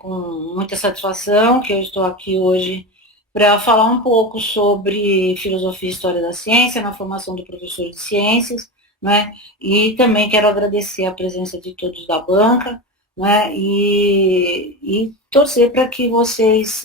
com muita satisfação que eu estou aqui hoje para falar um pouco sobre filosofia e história da ciência na formação do professor de ciências, né? E também quero agradecer a presença de todos da banca, né? E torcer para que vocês,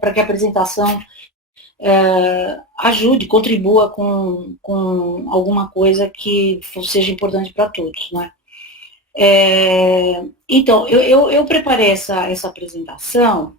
para que a apresentação ajude, contribua com alguma coisa que seja importante para todos, né? Então, eu preparei essa apresentação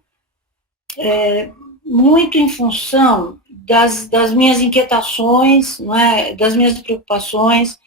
muito em função das minhas inquietações, não é, das minhas preocupações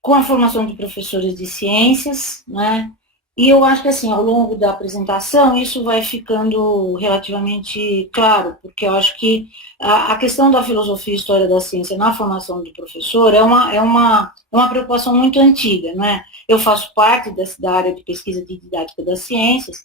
com a formação de professores de ciências, né? E eu acho que, assim, ao longo da apresentação, isso vai ficando relativamente claro, porque eu acho que a questão da filosofia e história da ciência na formação do professor é uma preocupação muito antiga, né? Eu faço parte da área de pesquisa de didática das ciências,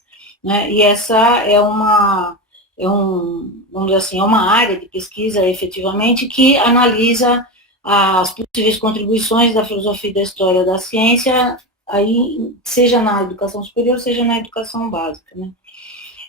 né? E essa vamos dizer assim, é uma área de pesquisa, efetivamente, que analisa as possíveis contribuições da filosofia e da história da ciência, aí, seja na educação superior, seja na educação básica, né?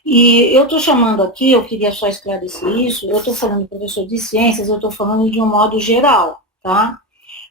E eu estou chamando aqui, eu queria só esclarecer isso, eu estou falando de professor de ciências, eu estou falando de um modo geral, tá?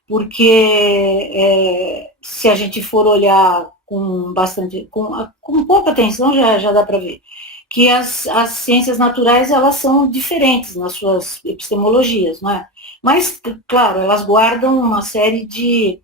Porque se a gente for olhar com pouca atenção, já dá para ver que as ciências naturais, elas são diferentes nas suas epistemologias, não é? Mas, claro, elas guardam uma série de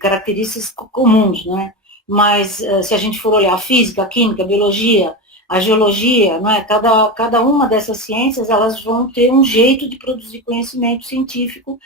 características comuns, né? Mas se a gente for olhar a física, a química, a biologia, a geologia, não é? Cada uma dessas ciências, elas vão ter um jeito de produzir conhecimento científico,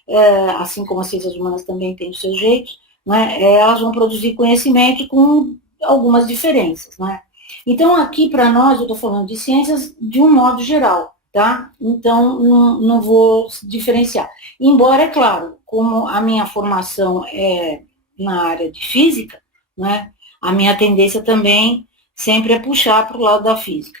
assim como as ciências humanas também têm os seus jeitos, né? Elas vão produzir conhecimento com algumas diferenças, né? Então, aqui para nós, eu estou falando de ciências de um modo geral, tá? Então, não vou diferenciar. Embora, é claro, como a minha formação é na área de física, né, a minha tendência também sempre é puxar para o lado da física.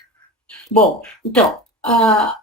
Bom, então,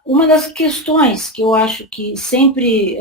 uma das questões que eu acho que sempre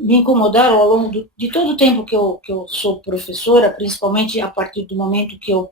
me incomodaram ao longo de todo o tempo que eu sou professora, principalmente a partir do momento que eu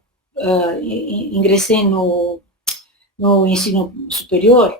ingressei no ensino superior,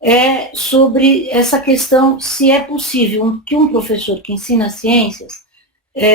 é sobre essa questão se é possível que um professor que ensina ciências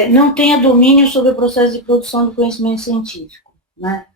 não tenha domínio sobre o processo de produção do conhecimento científico, né?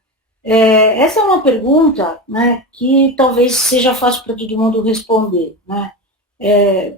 Essa é uma pergunta, né, que talvez seja fácil para todo mundo responder, né?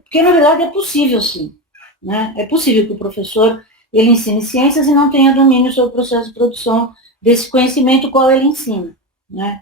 Porque, na verdade, é possível, sim. Né? É possível que o professor ele ensine ciências e não tenha domínio sobre o processo de produção desse conhecimento qual ele ensina. Né?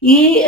E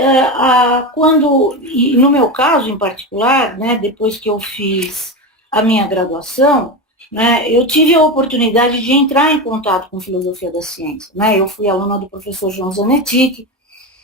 no meu caso em particular, né, depois que eu fiz a minha graduação, né, eu tive a oportunidade de entrar em contato com filosofia da ciência. Né? Eu fui aluna do professor João Zanetti,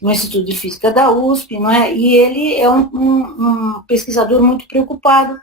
no Instituto de Física da USP, não é? E ele é um pesquisador muito preocupado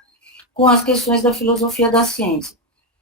com as questões da filosofia da ciência.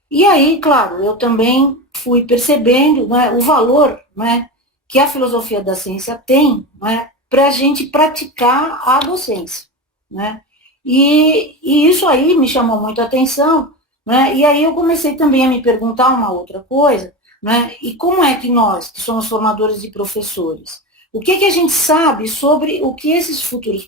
E aí, claro, eu também fui percebendo, né, o valor, né, que a filosofia da ciência tem, né, para a gente praticar a docência. Né? E isso aí me chamou muito a atenção, né, e aí eu comecei também a me perguntar uma outra coisa, né, e como é que nós, que somos formadores de professores, o que a gente sabe sobre o que esses futuros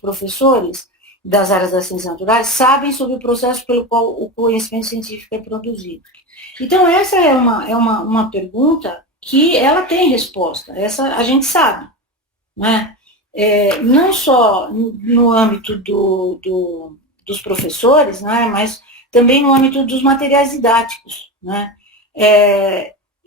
professores das áreas das ciências naturais sabem sobre o processo pelo qual o conhecimento científico é produzido? Então, essa é uma pergunta que ela tem resposta, essa a gente sabe. Né? Não só no âmbito dos professores, né, mas também no âmbito dos materiais didáticos. Né?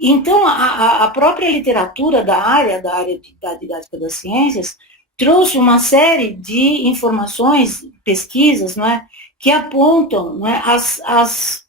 Então, a própria literatura da didática das ciências, trouxe uma série de informações, pesquisas, não é, que apontam, não é, as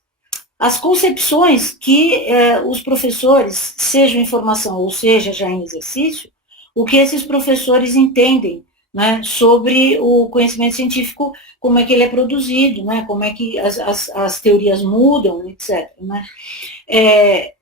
concepções que os professores, seja em formação ou seja já em exercício, o que esses professores entendem, né, sobre o conhecimento científico, como é que ele é produzido, né, como é que as teorias mudam, etc. Né?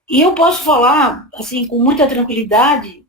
E eu posso falar, assim, com muita tranquilidade,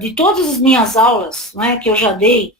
de todas as minhas aulas, né, que eu já dei,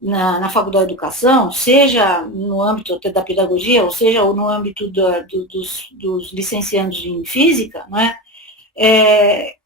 na Faculdade de Educação, seja no âmbito até da pedagogia, ou seja no âmbito dos licenciandos em física, né,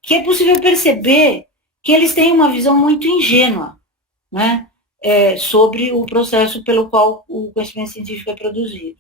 que é possível perceber que eles têm uma visão muito ingênua, né, sobre o processo pelo qual o conhecimento científico é produzido.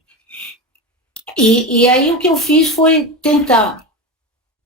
E aí o que eu fiz foi tentar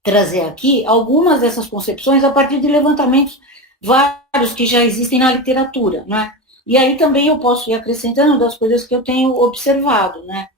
trazer aqui algumas dessas concepções a partir de levantamentos vários que já existem na literatura, né? E aí também eu posso ir acrescentando das coisas que eu tenho observado, né?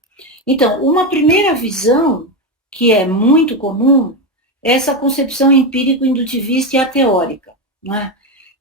Então, uma primeira visão que é muito comum é essa concepção empírico-indutivista e ateórica, né?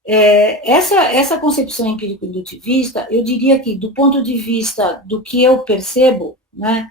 Essa concepção empírico-indutivista, eu diria que, do ponto de vista do que eu percebo, né,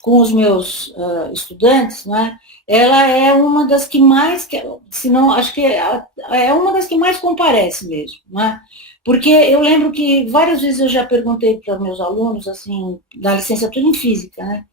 com os meus estudantes, né, ela é uma das que mais, se não, acho que é uma das que mais comparece mesmo, né, porque eu lembro que várias vezes eu já perguntei para meus alunos, assim, da licenciatura em física, né,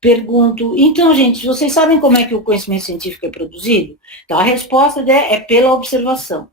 pergunto, então, gente, vocês sabem como é que o conhecimento científico é produzido? Então, a resposta é pela observação,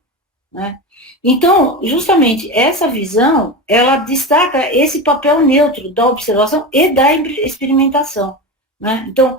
né? Então, justamente, essa visão, ela destaca esse papel neutro da observação e da experimentação, né? Então,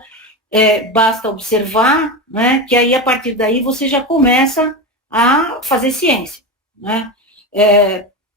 basta observar, né, que aí, a partir daí, você já começa a fazer ciência, né?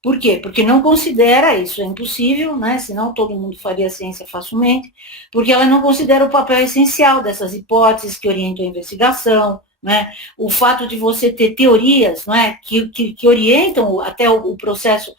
Por quê? Porque não considera, isso é impossível, né? Senão todo mundo faria ciência facilmente, porque ela não considera o papel essencial dessas hipóteses que orientam a investigação, né? O fato de você ter teorias, né, que orientam até o processo,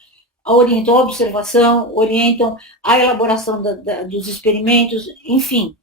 orientam a observação, orientam a elaboração dos experimentos, enfim,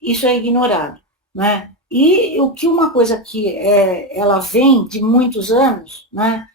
isso é ignorado, né? E o que uma coisa que ela vem de muitos anos, né?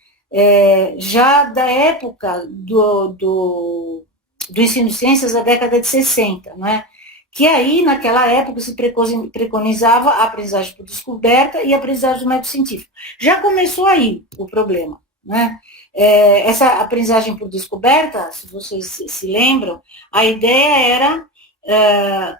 Já da época do ensino de ciências da década de 60, né? Que aí, naquela época, se preconizava a aprendizagem por descoberta e a aprendizagem do método científico. Já começou aí o problema, né? Essa aprendizagem por descoberta, se vocês se lembram, a ideia era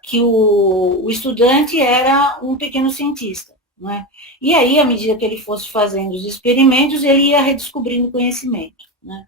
que o estudante era um pequeno cientista, né? E aí, à medida que ele fosse fazendo os experimentos, ele ia redescobrindo conhecimento, né?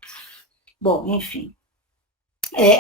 Bom, enfim.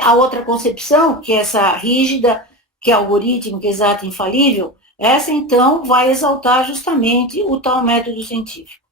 A outra concepção, que é essa rígida, que é algorítmica, exata e infalível, essa, então, vai exaltar justamente o tal método científico.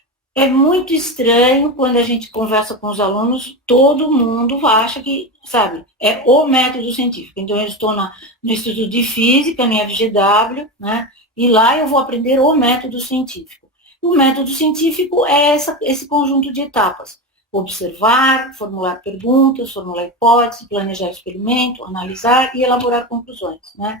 É muito estranho quando a gente conversa com os alunos, todo mundo acha que, sabe, é o método científico. Então, eu estou no Instituto de Física, na FGW, né, e lá eu vou aprender o método científico. O método científico é esse conjunto de etapas. Observar, formular perguntas, formular hipóteses, planejar experimento, analisar e elaborar conclusões, né?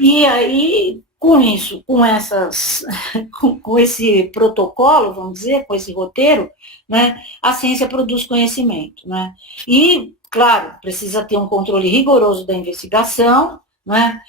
E aí, com isso, com esse protocolo, vamos dizer, com esse roteiro, né, a ciência produz conhecimento, né? E, claro, precisa ter um controle rigoroso da investigação, né?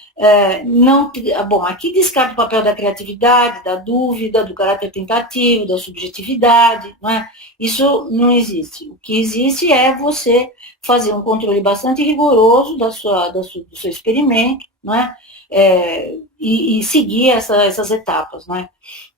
Não, bom, aqui descarta o papel da criatividade, da dúvida, do caráter tentativo, da subjetividade, né? Isso não existe. O que existe é você fazer um controle bastante rigoroso do seu experimento, né? E seguir essas etapas, né?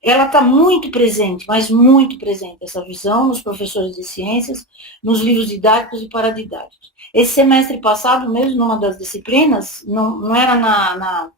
Ela está muito presente, mas muito presente, essa visão nos professores de ciências, nos livros didáticos e paradidáticos. Esse semestre passado, mesmo numa das disciplinas, não era na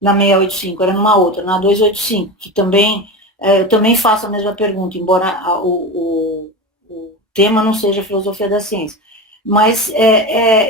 685, era numa outra, na 285, que também, eu também faço a mesma pergunta, embora o tema não seja filosofia da ciência. Mas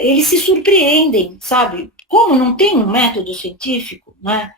eles se surpreendem, sabe? Como não tem um método científico, né?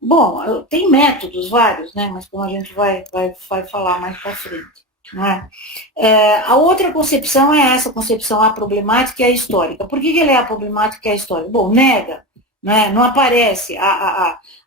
Bom, tem métodos vários, né? Mas como a gente vai falar mais para frente. Né? A outra concepção é essa concepção aproblemática e a histórica. Por que ela é aproblemática e a histórica? Bom, nega, né? Não aparece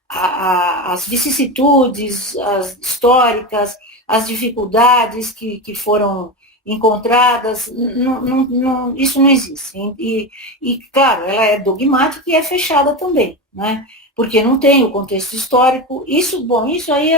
as vicissitudes as históricas, as dificuldades que foram encontradas, isso não existe. E, claro, ela é dogmática e é fechada também, né? Porque não tem o contexto histórico. Isso aí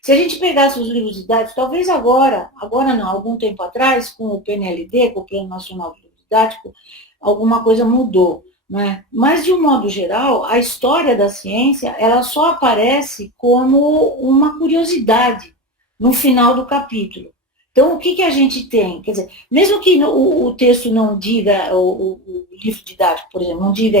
se a gente pegasse os livros didáticos, talvez agora não, algum tempo atrás, com o PNLD, com o Plano Nacional de Livro Didático, alguma coisa mudou. né? Mas, de um modo geral, a história da ciência ela só aparece como uma curiosidade no final do capítulo. Então, o que, que a gente tem? Quer dizer, mesmo que o texto não diga, o livro didático, por exemplo, não diga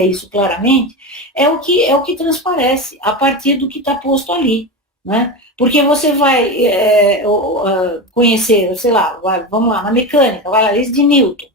isso claramente, é o que transparece a partir do que está posto ali. Né? Porque você vai conhecer, sei lá, vamos lá, na mecânica, vai lá, leis de Newton.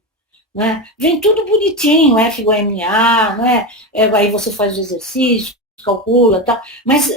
Né? Vem tudo bonitinho, F igual a MA, né? Aí você faz o exercício, calcula, tal. Mas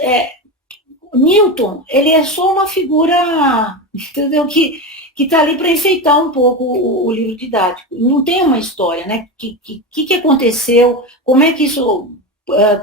Newton, ele é só uma figura, entendeu? Que está ali para enfeitar um pouco o livro didático. Não tem uma história, né? Que aconteceu, como é que isso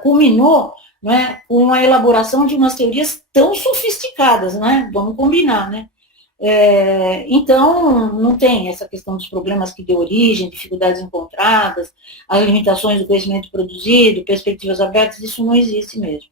culminou, né, com a elaboração de umas teorias tão sofisticadas, né? Vamos combinar, né? Então, não tem essa questão dos problemas que deu origem, dificuldades encontradas, as limitações do conhecimento produzido, perspectivas abertas, isso não existe mesmo.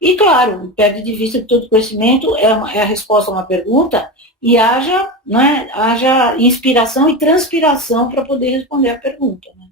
E, claro, perde de vista que todo conhecimento é a resposta a uma pergunta e haja, né, haja inspiração e transpiração para poder responder a pergunta. Né?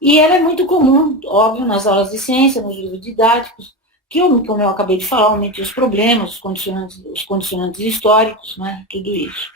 E ela é muito comum, óbvio, nas aulas de ciência, nos livros didáticos, que, como eu acabei de falar, aumente os problemas, os condicionantes históricos, né, tudo isso.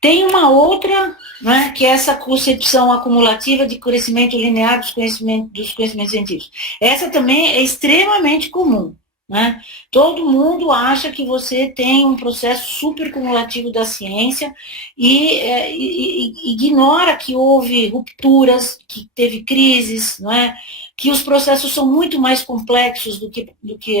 Tem uma outra, né, que é essa concepção acumulativa de crescimento linear dos conhecimentos científicos. Essa também é extremamente comum. Né? Todo mundo acha que você tem um processo super cumulativo da ciência e ignora que houve rupturas, que teve crises, não é? Que os processos são muito mais complexos do que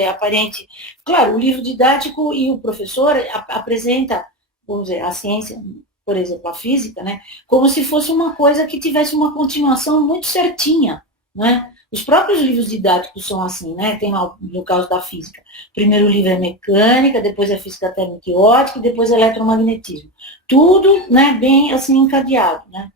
é aparente. Claro, o livro didático e o professor apresenta, vamos dizer, a ciência, por exemplo, a física, né, como se fosse uma coisa que tivesse uma continuação muito certinha, né? Os próprios livros didáticos são assim, né? Tem lá, no caso da física, o primeiro livro é mecânica, depois é física térmica e ótica, e depois é eletromagnetismo. Tudo, né, bem assim encadeado, né?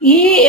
E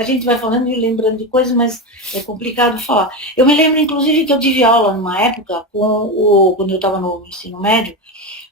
a gente vai falando e lembrando de coisas, mas é complicado falar. Eu me lembro, inclusive, que eu tive aula numa época, quando eu estava no ensino médio,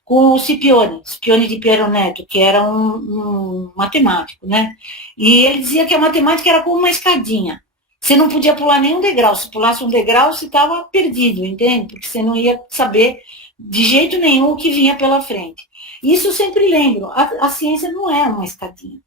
com o Scipione de Piero Neto, que era um matemático, né? E ele dizia que a matemática era como uma escadinha. Você não podia pular nenhum degrau. Se pulasse um degrau, você estava perdido, entende? Porque você não ia saber de jeito nenhum o que vinha pela frente. Isso eu sempre lembro. A ciência não é uma escadinha.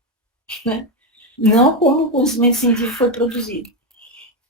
Né? Não como o conhecimento científico foi produzido.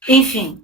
Enfim,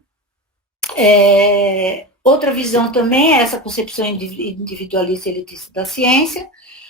outra visão também é essa concepção individualista e elitista da ciência,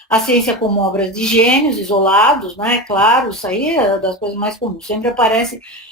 a ciência como obras de gênios isolados, né? Claro, isso aí é das coisas mais comuns. Sempre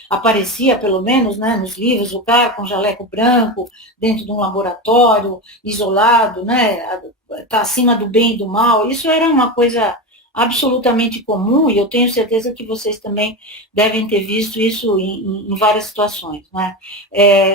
aparecia, pelo menos, né, nos livros, o cara com jaleco branco, dentro de um laboratório, isolado, né? Está acima do bem e do mal. Isso era uma coisa absolutamente comum, e eu tenho certeza que vocês também devem ter visto isso em várias situações. Né?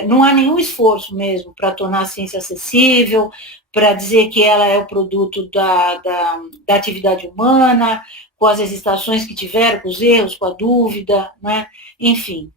Não há nenhum esforço mesmo para tornar a ciência acessível, para dizer que ela é o produto da atividade humana, com as hesitações que tiveram, com os erros, com a dúvida, né? Enfim.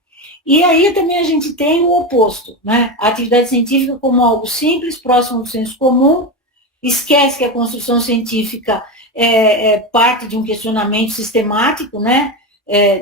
E aí também a gente tem o oposto, né? A atividade científica como algo simples, próximo do senso comum, esquece que a construção científica é parte de um questionamento sistemático, né,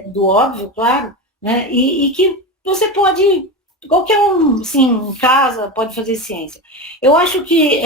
do óbvio, claro, né, e que você pode, qualquer um, assim, em casa, pode fazer ciência. Eu acho que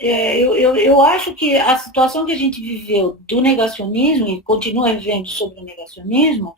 eu acho que a situação que a gente viveu do negacionismo e continua vivendo sobre o negacionismo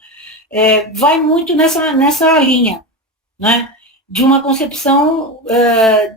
vai muito nessa linha, né, de uma concepção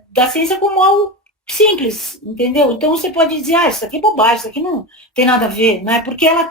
da ciência como algo simples, entendeu? Então você pode dizer, isso aqui é bobagem, isso aqui não tem nada a ver, né? Porque ela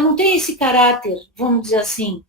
não tem esse caráter, vamos dizer assim,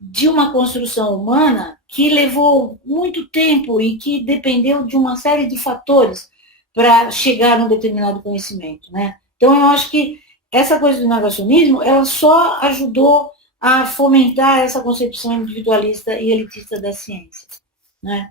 de uma construção humana que levou muito tempo e que dependeu de uma série de fatores para chegar a um determinado conhecimento, né? Então eu acho que essa coisa do negacionismo, ela só ajudou a fomentar essa concepção individualista e elitista da ciência, né?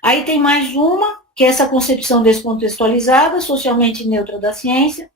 Aí tem mais uma, que é essa concepção descontextualizada, socialmente neutra da ciência,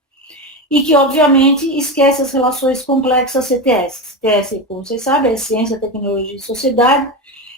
e que, obviamente, esquece as relações complexas CTS. CTS, como vocês sabem, é Ciência, Tecnologia e Sociedade,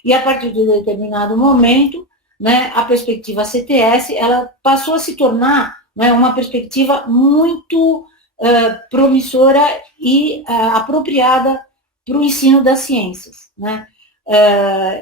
e a partir de um determinado momento, né, a perspectiva CTS, ela passou a se tornar, né, uma perspectiva muito promissora e apropriada para o ensino das ciências, né?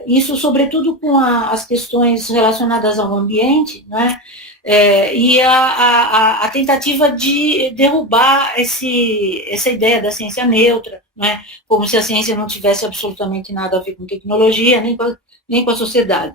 Isso, sobretudo, com as questões relacionadas ao ambiente, né? E a tentativa de derrubar essa ideia da ciência neutra, né? Como se a ciência não tivesse absolutamente nada a ver com tecnologia, nem com a sociedade.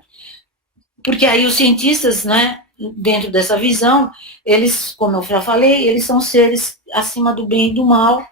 Porque aí os cientistas, né, dentro dessa visão, eles, como eu já falei, eles são seres acima do bem e do mal,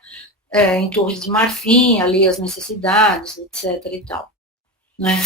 em torres de marfim, ali as necessidades, etc. e tal. Né?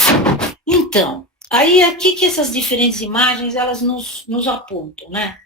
Então, aí aqui que essas diferentes imagens elas nos apontam, né?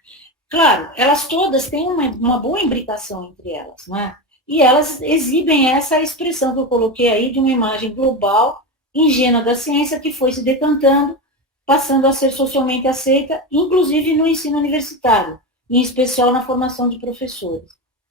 Claro, elas todas têm uma boa imbricação entre elas, né? E elas exibem essa expressão que eu coloquei aí de uma imagem global, ingênua da ciência que foi se decantando, passando a ser socialmente aceita, inclusive no ensino universitário, em especial na formação de professores,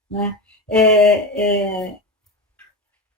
né?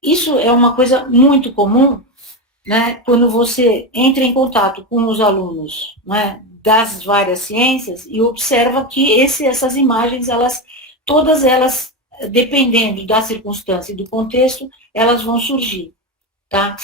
Isso é uma coisa muito comum, né, quando você entra em contato com os alunos, né, das várias ciências e observa que essas imagens, todas elas, dependendo da circunstância e do contexto, elas vão surgir. Tá?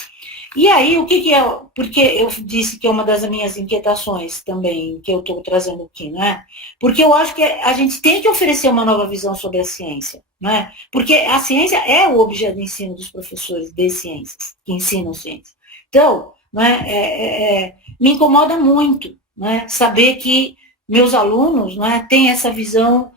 E aí, o que é? Porque eu disse que é uma das minhas inquietações também, que eu estou trazendo aqui, né? Porque eu acho que a gente tem que oferecer uma nova visão sobre a ciência, né? Porque a ciência é o objeto de ensino dos professores de ciências, que ensinam ciência. Então, né, me incomoda muito, né, saber que meus alunos, né, têm essa visão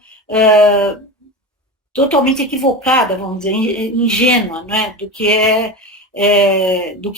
totalmente equivocada, vamos dizer, ingênua, né, do que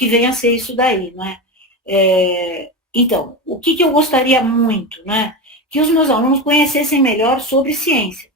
vem a ser isso daí, né? Então, o que eu gostaria muito, né? Que os meus alunos conhecessem melhor sobre ciência.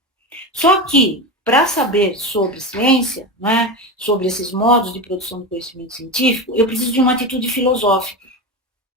Só que, para saber sobre ciência, né, sobre esses modos de produção do conhecimento científico, eu preciso de uma atitude filosófica,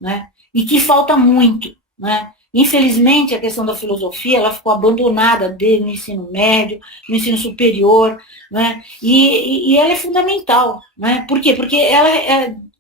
né? E que falta muito, né? Infelizmente, a questão da filosofia ela ficou abandonada no ensino médio, no ensino superior, né? E ela é fundamental, né? Por quê? Porque ela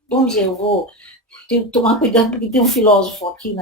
vamos dizer, tenho que tomar cuidado porque tem um filósofo aqui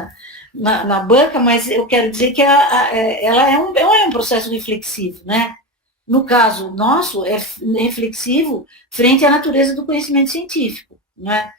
na banca, mas eu quero dizer que ela é um processo reflexivo, né? No caso nosso, é reflexivo frente à natureza do conhecimento científico, né?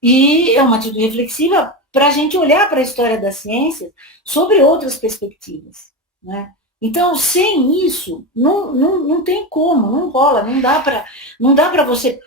E é uma atitude reflexiva para a gente olhar para a história da ciência sobre outras perspectivas, né? Então, sem isso, não tem como, não rola, não dá para você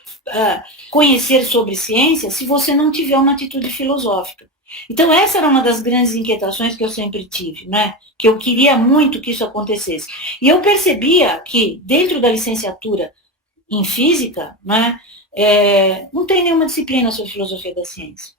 conhecer sobre ciência se você não tiver uma atitude filosófica. Então, essa era uma das grandes inquietações que eu sempre tive, né? Que eu queria muito que isso acontecesse. E eu percebia que, dentro da licenciatura em física, né, não tem nenhuma disciplina sobre filosofia da ciência.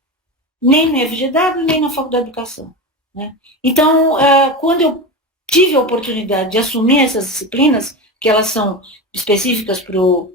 Nem no FGW, nem na Faculdade de Educação. Né? Então, quando eu tive a oportunidade de assumir essas disciplinas, que elas são específicas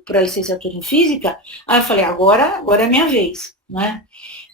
para a licenciatura em física, aí eu falei, agora é minha vez. Né?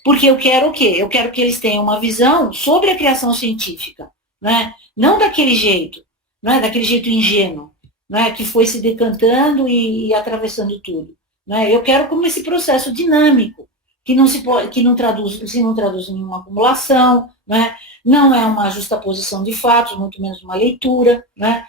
Porque eu quero o quê? Eu quero que eles tenham uma visão sobre a criação científica. Né? Não daquele jeito, não é daquele jeito ingênuo, né, que foi se decantando e atravessando tudo. Né? Eu quero como esse processo dinâmico, que não traduz em nenhuma acumulação, né? Não é uma justaposição de fatos, muito menos uma leitura, né?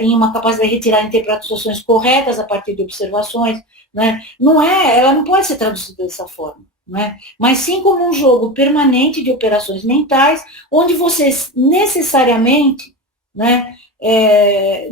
Em uma capacidade de retirar interpretações corretas a partir de observações. Né? Ela não pode ser traduzida dessa forma. Né? Mas sim como um jogo permanente de operações mentais, onde você necessariamente, né,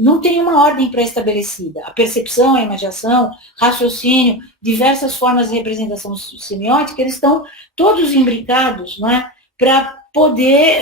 não tem uma ordem pré-estabelecida. A percepção, a imaginação, raciocínio, diversas formas de representação semiótica, eles estão todos imbricados, né, para poder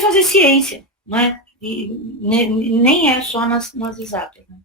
fazer ciência. Né? E nem é só nas exatas. Né?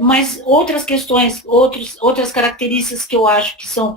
Mas outras questões, outras características que eu acho que são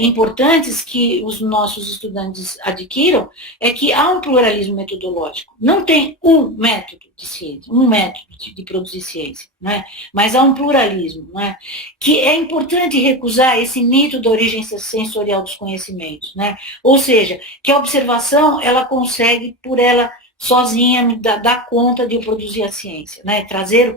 importantes que os nossos estudantes adquiram é que há um pluralismo metodológico. Não tem um método de ciência, um método de produzir ciência, né? Mas há um pluralismo, né? Que é importante recusar esse mito da origem sensorial dos conhecimentos, né? Ou seja, que a observação ela consegue por ela sozinha dar conta de eu produzir a ciência, né? Trazer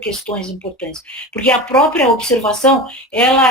questões importantes. Porque a própria observação, ela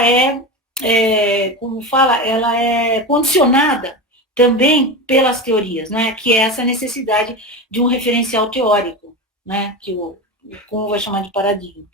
como fala, ela é condicionada também pelas teorias, né? Que é essa necessidade de um referencial teórico. né, que o Kuhn vai chamar de paradigma.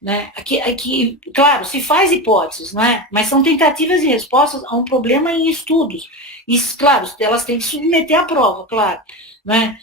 Né? Aqui, claro, se faz hipóteses, né? Mas são tentativas e respostas a um problema em estudos. E, claro, elas têm que submeter à prova, claro. Né?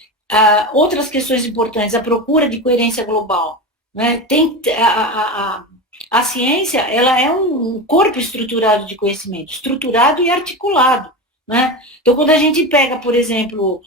Outras questões importantes, a procura de coerência global. Né? A ciência ela é um corpo estruturado de conhecimento, estruturado e articulado. Né? Então, quando a gente pega, por exemplo,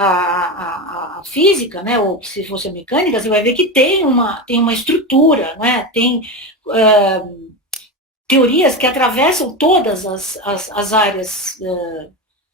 a física, né, ou se fosse a mecânica, você vai ver que tem uma estrutura, né, tem teorias que atravessam todas as áreas,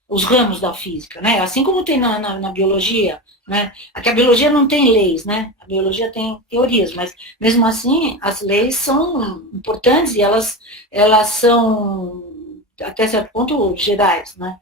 os ramos da física, né, assim como tem na biologia, né, aqui a biologia não tem leis, né, a biologia tem teorias, mas mesmo assim as leis são importantes e elas são, até certo ponto, gerais, né.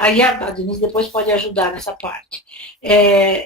Aí a Denise depois pode ajudar nessa parte.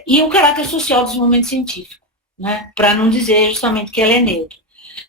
E o caráter social do desenvolvimento científico, né, para não dizer justamente que ela é neutra.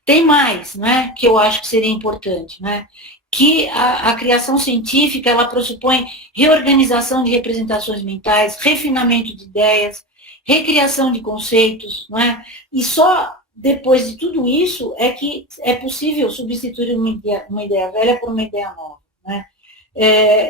Tem mais, né, que eu acho que seria importante, né, que a criação científica ela pressupõe reorganização de representações mentais, refinamento de ideias, recriação de conceitos, não é? E só depois de tudo isso é que é possível substituir uma ideia velha por uma ideia nova, né?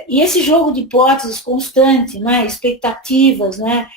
E esse jogo de hipóteses constante, né, expectativas, né,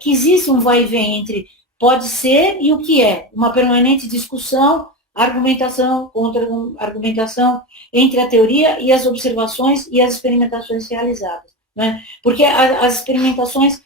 que existe um vai e vem entre pode ser e o que é, uma permanente discussão, argumentação, contra-argumentação entre a teoria e as observações e as experimentações realizadas. Né? Porque as experimentações,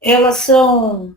elas são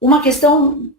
uma questão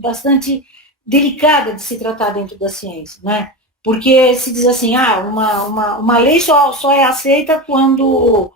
bastante delicada de se tratar dentro da ciência, né? Porque se diz assim, uma lei só é aceita quando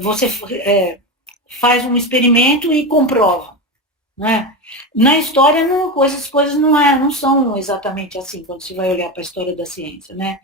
você faz um experimento e comprova. Né? Na história, essas coisas não são exatamente assim, quando se vai olhar para a história da ciência. Né?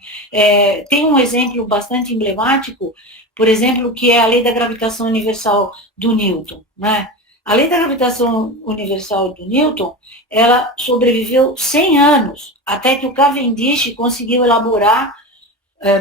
Tem um exemplo bastante emblemático, por exemplo, que é a lei da gravitação universal do Newton. Né? A lei da gravitação universal do Newton, ela sobreviveu 100 anos, até que o Cavendish conseguiu elaborar,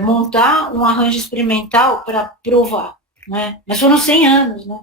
montar um arranjo experimental para provar. Né? Mas foram 100 anos, né?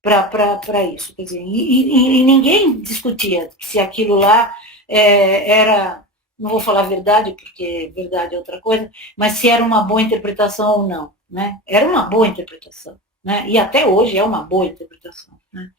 Para isso. Quer dizer, e ninguém discutia se aquilo lá era, não vou falar verdade, porque verdade é outra coisa, mas se era uma boa interpretação ou não. Né? Era uma boa interpretação. Né? E até hoje é uma boa interpretação. Né?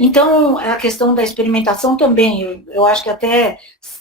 Então, a questão da experimentação também, eu acho que até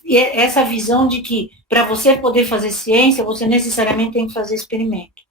essa visão de que para você poder fazer ciência, você necessariamente tem que fazer experimento.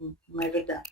Não é verdade.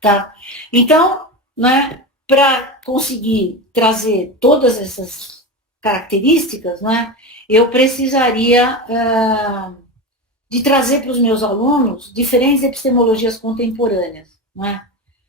Tá? Então, né, para conseguir trazer todas essas características, né, eu precisaria de trazer para os meus alunos diferentes epistemologias contemporâneas, né,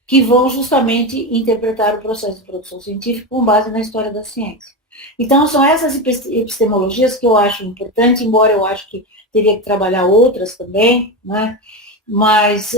que vão justamente interpretar o processo de produção científica com base na história da ciência. Então, são essas epistemologias que eu acho importante, embora eu acho que teria que trabalhar outras também, né, mas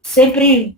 sempre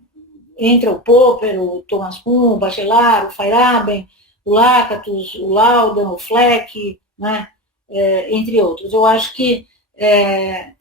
entra o Popper, o Thomas Kuhn, o Bachelard, o Feyerabend, o Lakatos, o Laudan, o Fleck, né, entre outros. Eu acho que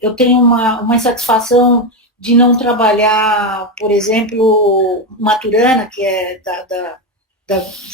eu tenho uma insatisfação de não trabalhar, por exemplo, Maturana, que é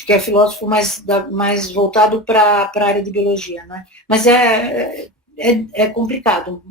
que é filósofo mais voltado para a área de biologia, né? Mas é complicado.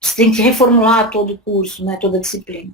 Você tem que reformular todo o curso, né, toda a disciplina.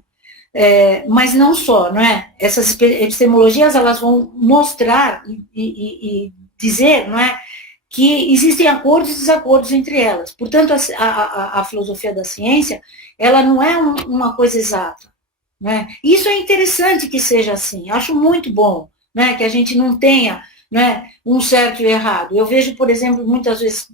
Mas não só, não é? Essas epistemologias elas vão mostrar e dizer, não é, que existem acordos e desacordos entre elas. Portanto, a filosofia da ciência ela não é uma coisa exata. Né? Isso é interessante que seja assim. Acho muito bom, né, que a gente não tenha, né, um certo e errado. Eu vejo, por exemplo, muitas vezes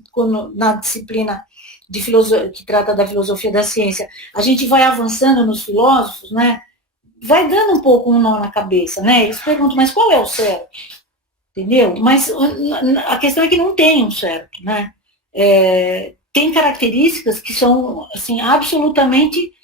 na disciplina que trata da filosofia da ciência, a gente vai avançando nos filósofos, né? Vai dando um pouco um nó na cabeça, né? Eles perguntam, mas qual é o certo? Entendeu? Mas a questão é que não tem um certo, né? Tem características que são, assim, absolutamente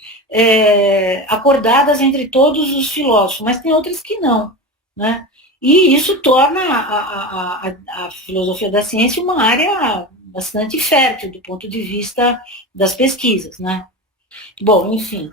acordadas entre todos os filósofos, mas tem outras que não, né? E isso torna a filosofia da ciência uma área bastante fértil do ponto de vista das pesquisas, né? Bom, enfim.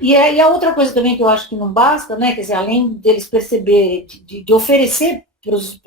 E a outra coisa também que eu acho que não basta, né? Quer dizer, além deles perceberem, de oferecer para os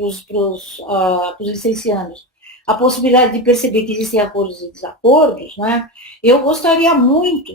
licenciados a possibilidade de perceber que existem acordos e desacordos, né? Eu gostaria muito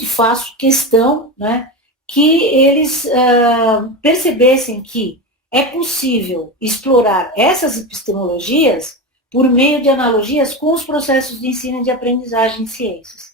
e faço questão, né? Que eles percebessem que é possível explorar essas epistemologias por meio de analogias com os processos de ensino e de aprendizagem em ciências.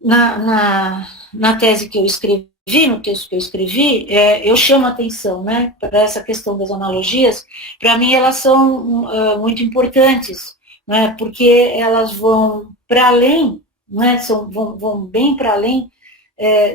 Na tese que eu escrevi, no texto que eu escrevi, eu chamo a atenção, né, para essa questão das analogias. Para mim, elas são muito importantes, né, porque elas vão para além, né, vão bem para além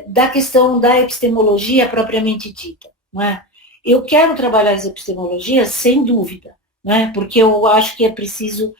da questão da epistemologia propriamente dita. Né. Eu quero trabalhar as epistemologias, sem dúvida, né, porque eu acho que é preciso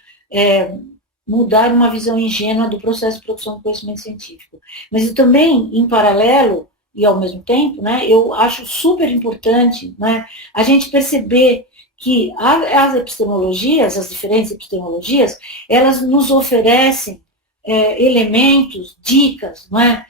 mudar uma visão ingênua do processo de produção do conhecimento científico. Mas eu também, em paralelo, e ao mesmo tempo, né, eu acho super importante, né, a gente perceber que as epistemologias, as diferentes epistemologias, elas nos oferecem elementos, dicas, né,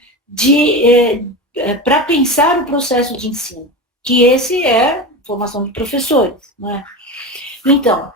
para pensar o processo de ensino, que esse é a formação de professores. Né. Então,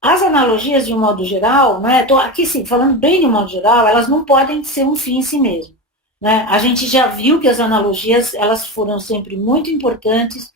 as analogias, de um modo geral, né, tô aqui sim, falando bem de um modo geral, elas não podem ser um fim em si mesmo. Né? A gente já viu que as analogias elas foram sempre muito importantes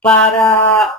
para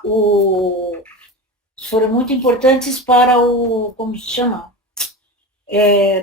como se chama?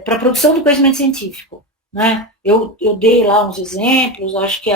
Para a produção do conhecimento científico. Né? Eu dei lá uns exemplos, acho que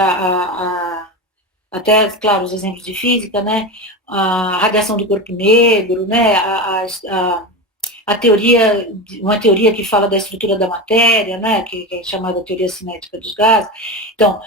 até, claro, os exemplos de física, né? A radiação do corpo negro, né? A teoria, uma teoria que fala da estrutura da matéria, né? Que é chamada teoria cinética dos gases. Então,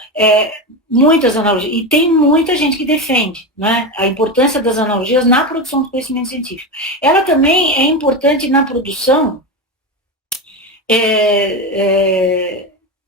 muitas analogias. E tem muita gente que defende, né? A importância das analogias na produção do conhecimento científico. Ela também é importante na produção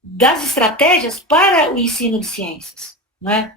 das estratégias para o ensino de ciências, né?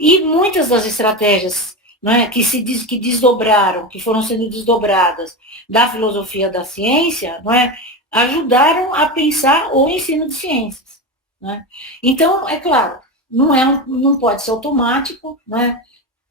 E muitas das estratégias, né, que desdobraram, que foram sendo desdobradas da filosofia da ciência, né, ajudaram a pensar o ensino de ciências. Né? Então, é claro, não pode ser automático, né,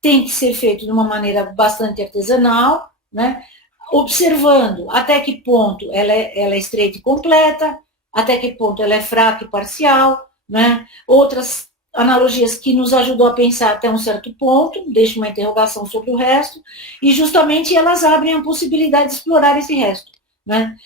tem que ser feito de uma maneira bastante artesanal, né, observando até que ponto ela é estreita e completa, até que ponto ela é fraca e parcial, né, outras analogias que nos ajudam a pensar até um certo ponto, deixam uma interrogação sobre o resto, e justamente elas abrem a possibilidade de explorar esse resto. Né?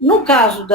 No caso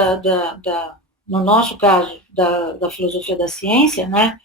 no nosso caso da filosofia da ciência, né,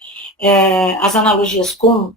as analogias com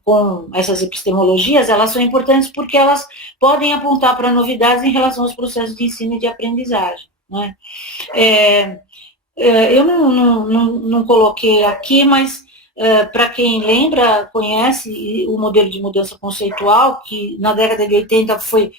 essas epistemologias, elas são importantes porque elas podem apontar para novidades em relação aos processos de ensino e de aprendizagem. Né? Eu não coloquei aqui, mas para quem lembra, conhece o modelo de mudança conceitual, que na década de 80 foi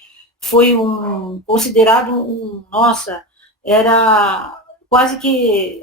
considerado nossa, era quase que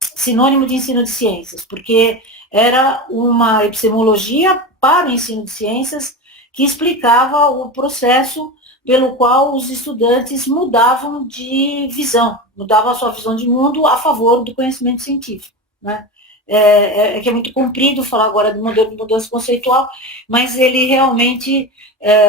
sinônimo de ensino de ciências, porque era uma epistemologia para o ensino de ciências que explicava o processo pelo qual os estudantes mudavam de visão, mudavam a sua visão de mundo a favor do conhecimento científico. Né? Que é muito comprido falar agora do modelo de mudança conceitual, mas ele realmente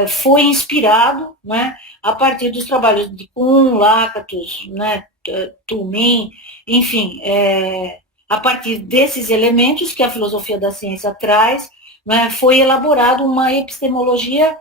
foi inspirado, né, a partir dos trabalhos de Kuhn, Lakatos, né, Toulmin, enfim, a partir desses elementos que a filosofia da ciência traz, né, foi elaborada uma epistemologia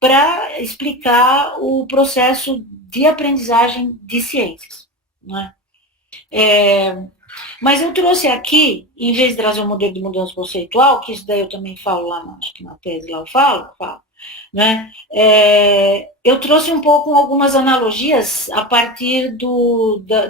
para explicar o processo de aprendizagem de ciências. Né? Mas eu trouxe aqui, em vez de trazer um modelo de mudança conceitual, que isso daí eu também falo lá, acho que na tese lá eu falo, né? Eu trouxe um pouco algumas analogias a partir de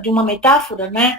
uma metáfora, né?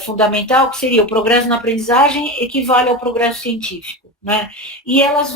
Fundamental, que seria o progresso na aprendizagem equivale ao progresso científico. Né? E elas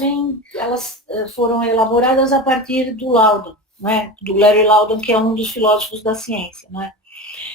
foram elaboradas a partir do Loudon, né? Do Larry Loudon, que é um dos filósofos da ciência. Né?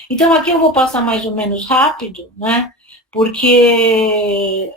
Então, aqui eu vou passar mais ou menos rápido, né? Porque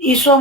isso é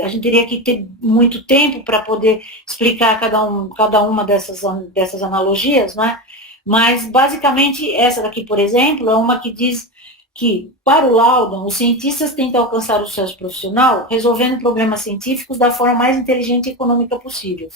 a gente teria que ter muito tempo para poder explicar cada uma dessas analogias, né? Mas, basicamente, essa daqui, por exemplo, é uma que diz que, para o Loudon, os cientistas tentam alcançar o sucesso profissional resolvendo problemas científicos da forma mais inteligente e econômica possível.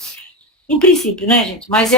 Em princípio, né, gente? Mas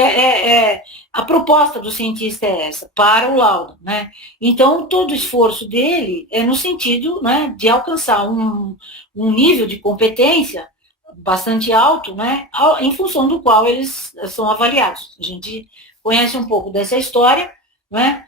a proposta do cientista é essa, para o Loudon, né? Então, todo o esforço dele é no sentido, né, de alcançar um nível de competência bastante alto, né, em função do qual eles são avaliados. A gente conhece um pouco dessa história, né,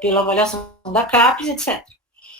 pela avaliação da CAPES, etc.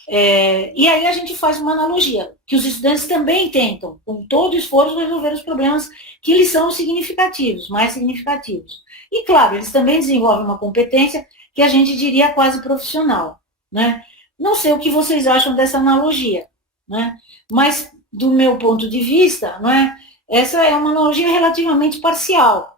E aí a gente faz uma analogia, que os estudantes também tentam, com todo o esforço, resolver os problemas que eles são significativos, mais significativos. E, claro, eles também desenvolvem uma competência que a gente diria quase profissional, né? Não sei o que vocês acham dessa analogia, né? Mas, do meu ponto de vista, né, essa é uma analogia relativamente parcial.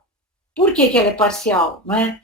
Por que ela é parcial, né?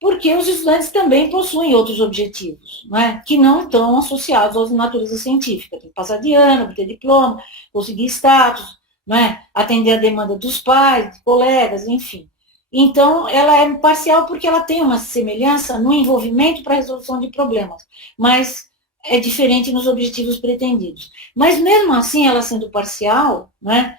Porque os estudantes também possuem outros objetivos, né, que não estão associados à natureza científica. Tem que passar de ano, obter diploma, conseguir status, né, atender a demanda dos pais, de colegas, enfim. Então, ela é parcial porque ela tem uma semelhança no envolvimento para a resolução de problemas, mas é diferente nos objetivos pretendidos. Mas, mesmo assim, ela sendo parcial, né,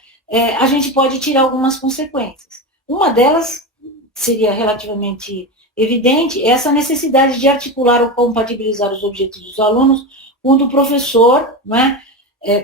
a gente pode tirar algumas consequências. Uma delas seria relativamente evidente essa necessidade de articular ou compatibilizar os objetivos dos alunos com o do professor, né?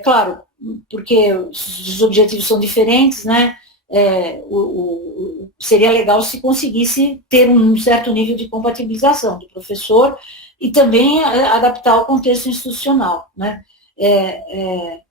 Claro, porque os objetivos são diferentes, né? Seria legal se conseguisse ter um certo nível de compatibilização do professor e também adaptar ao contexto institucional, né?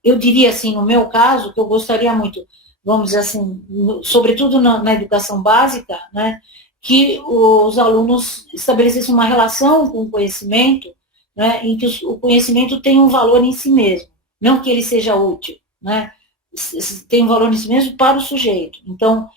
Eu diria assim, no meu caso, que eu gostaria muito, vamos dizer assim, sobretudo na educação básica, né, que os alunos estabelecessem uma relação com o conhecimento, né, em que o conhecimento tem um valor em si mesmo, não que ele seja útil, né, tem um valor em si mesmo para o sujeito. Então,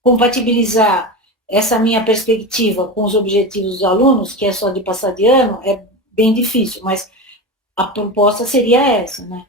compatibilizar essa minha perspectiva com os objetivos dos alunos, que é só de passar de ano, é bem difícil, mas a proposta seria essa, né?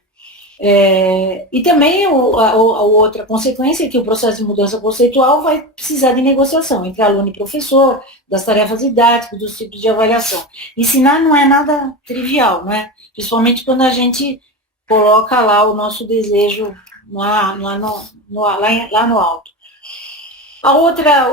E também a outra consequência é que o processo de mudança conceitual vai precisar de negociação entre aluno e professor, das tarefas didáticas, dos tipos de avaliação. Ensinar não é nada trivial, né? Principalmente quando a gente coloca lá o nosso desejo lá no alto.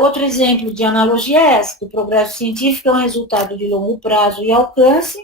Outro exemplo de analogia é essa, que o progresso científico é um resultado de longo prazo e alcance,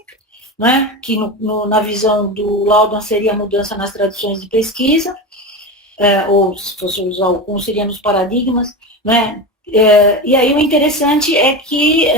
né, que na visão do Loudon seria a mudança nas tradições de pesquisa, ou se fosse usar como seria nos paradigmas, né, e aí o interessante é que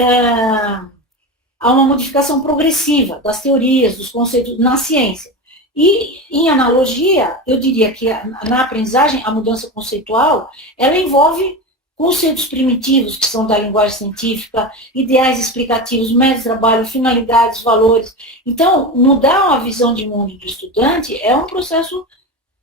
há uma modificação progressiva das teorias, dos conceitos na ciência. E, em analogia, eu diria que na aprendizagem, a mudança conceitual, ela envolve conceitos primitivos, que são da linguagem científica, ideais explicativos, métodos de trabalho, finalidades, valores. Então, mudar a visão de mundo do estudante é um processo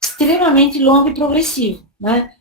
extremamente longo e progressivo, né?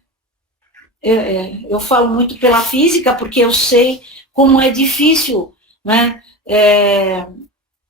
Eu falo muito pela física, porque eu sei como é difícil, né,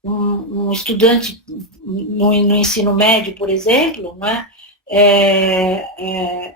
um estudante no ensino médio, por exemplo, né,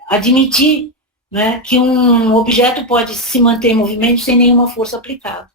admitir, né, que um objeto pode se manter em movimento sem nenhuma força aplicada,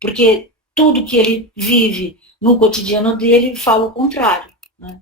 porque tudo que ele vive no cotidiano dele fala o contrário, né?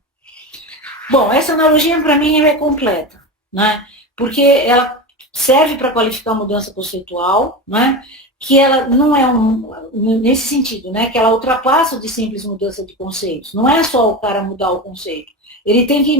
Bom, essa analogia para mim é completa, né, porque ela serve para qualificar a mudança conceitual, né, que ela não é nesse sentido, né, que ela ultrapassa o de simples mudança de conceitos. Não é só o cara mudar o conceito. Ele tem que,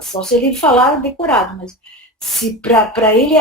só se ele falar decorado, mas se para ele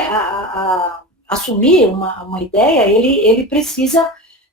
assumir uma ideia, ele precisa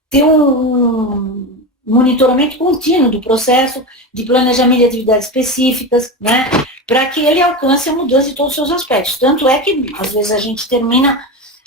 ter um monitoramento contínuo do processo de planejamento de atividades específicas, né, para que ele alcance a mudança em todos os seus aspectos. Tanto é que, às vezes, a gente termina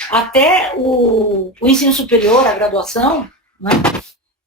até o ensino superior, a graduação, né,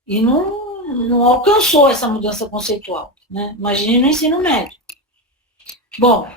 e não alcançou essa mudança conceitual, né? Imagine no ensino médio. Bom,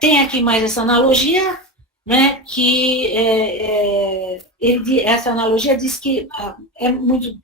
tem aqui mais essa analogia, né, que essa analogia diz que é muito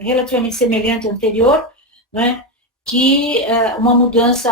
relativamente semelhante à anterior, né, que uma mudança,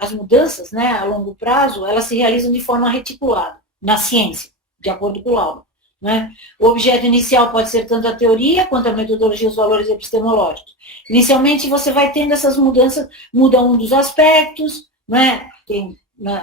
as mudanças, né, a longo prazo, elas se realizam de forma reticulada, na ciência, de acordo com o Laudo. Né? O objeto inicial pode ser tanto a teoria quanto a metodologia e os valores epistemológicos. Inicialmente, você vai tendo essas mudanças, muda um dos aspectos, né? Tem,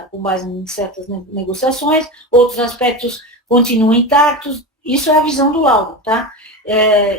com base em certas negociações, outros aspectos continuam intactos. Isso é a visão do Laudo. Tá?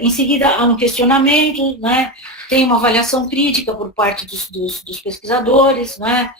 Em seguida, há um questionamento, né? Tem uma avaliação crítica por parte dos pesquisadores, né?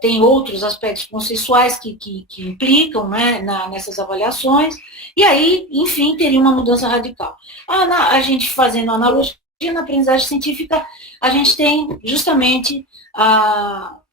Tem outros aspectos consensuais que implicam, né, nessas avaliações, e aí, enfim, teria uma mudança radical. A gente fazendo analogia na aprendizagem científica, a gente tem justamente,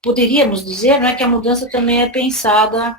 poderíamos dizer, né, que a mudança também é pensada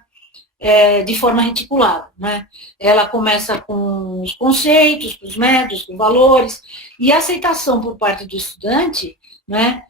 de forma reticulada. Né? Ela começa com os conceitos, com os métodos, com valores, e a aceitação por parte do estudante, né,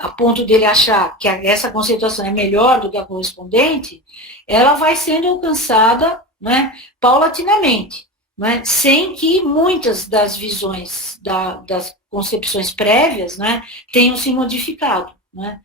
a ponto dele achar que essa conceituação é melhor do que a correspondente, ela vai sendo alcançada, né, paulatinamente, né, sem que muitas das visões, das concepções prévias, né, tenham se modificado. Né.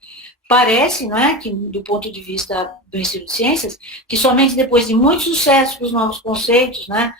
Parece, não é, que do ponto de vista do ensino de ciências, que somente depois de muito sucesso com os novos conceitos, né,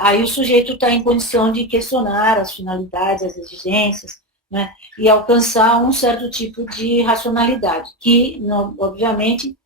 aí o sujeito está em condição de questionar as finalidades, as exigências, né, e alcançar um certo tipo de racionalidade, que, não, obviamente,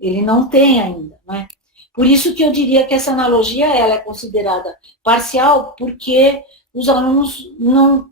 ele não tem ainda. Né. Por isso que eu diria que essa analogia ela é considerada parcial, porque os alunos não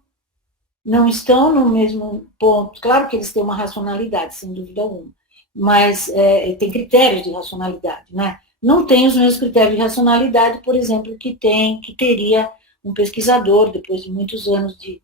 estão no mesmo ponto. Claro que eles têm uma racionalidade, sem dúvida alguma, mas tem critérios de racionalidade, né? Não tem os mesmos critérios de racionalidade, por exemplo, que teria um pesquisador, depois de muitos anos de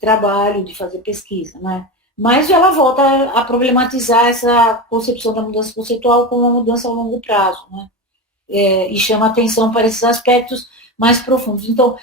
trabalho, de fazer pesquisa, né? Mas ela volta a problematizar essa concepção da mudança conceitual como uma mudança a longo prazo, né? E chama atenção para esses aspectos mais profundos, então,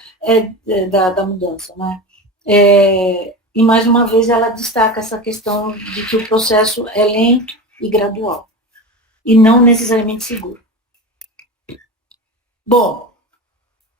da mudança, né? E, mais uma vez, ela destaca essa questão de que o processo é lento e gradual, e não necessariamente seguro. Bom,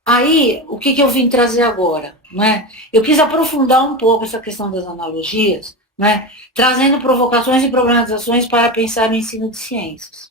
aí, o que eu vim trazer agora? Né? Eu quis aprofundar um pouco essa questão das analogias, né? Trazendo provocações e problematizações para pensar no ensino de ciências.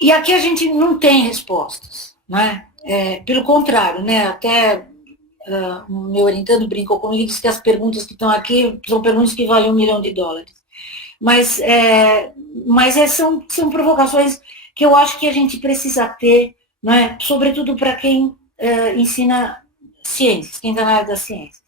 E aqui a gente não tem respostas, né? Pelo contrário, né? Até o meu orientando brincou comigo e disse que as perguntas que estão aqui são perguntas que valem $1 milhão. Mas são provocações que eu acho que a gente precisa ter, né, sobretudo para quem ensina ciências, quem está na área da ciência.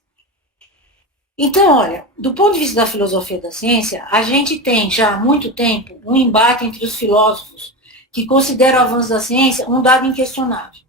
Então, olha, do ponto de vista da filosofia da ciência, a gente tem já há muito tempo um embate entre os filósofos que consideram o avanço da ciência um dado inquestionável.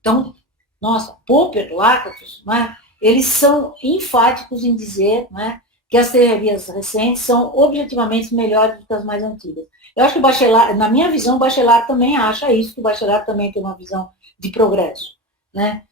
Então, nossa, Popper, Lakatos, né, eles são enfáticos em dizer, né, que as teorias recentes são objetivamente melhores do que as mais antigas. Eu acho que o Bachelard, na minha visão, o Bachelard também acha isso, que o Bachelard também tem uma visão de progresso. Né?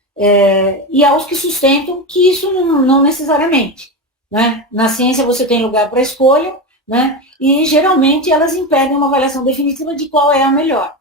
E há os que sustentam que isso não necessariamente. Né? Na ciência você tem lugar para escolha, né? E geralmente elas impedem uma avaliação definitiva de qual é a melhor.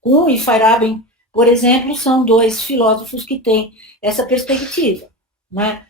Kuhn e Feyerabend, por exemplo, são dois filósofos que têm essa perspectiva. Né?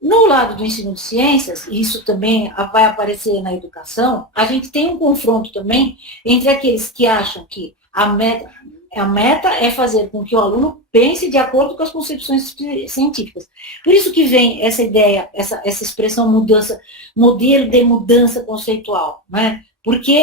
No lado do ensino de ciências, e isso também vai aparecer na educação, a gente tem um confronto também entre aqueles que acham que a meta é fazer com que o aluno pense de acordo com as concepções científicas. Por isso que vem essa ideia, essa expressão mudança, modelo de mudança conceitual. Né? Porque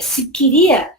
se queria,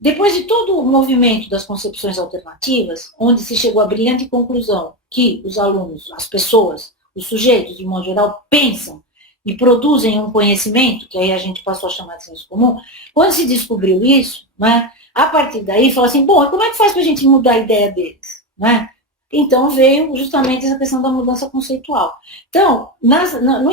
depois de todo o movimento das concepções alternativas, onde se chegou à brilhante conclusão que os alunos, as pessoas, os sujeitos, de modo geral, pensam e produzem um conhecimento, que aí a gente passou a chamar de senso comum, quando se descobriu isso, né, a partir daí, falou assim, bom, e como é que faz para a gente mudar a ideia deles? Né? Então, veio justamente essa questão da mudança conceitual. Então, no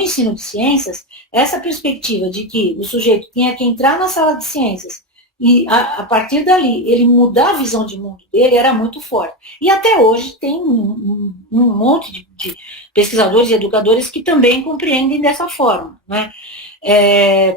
ensino de ciências, essa perspectiva de que o sujeito tinha que entrar na sala de ciências e, a partir dali, ele mudar a visão de mundo dele era muito forte. E até hoje tem um monte de pesquisadores e educadores que também compreendem dessa forma. Né?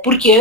Porque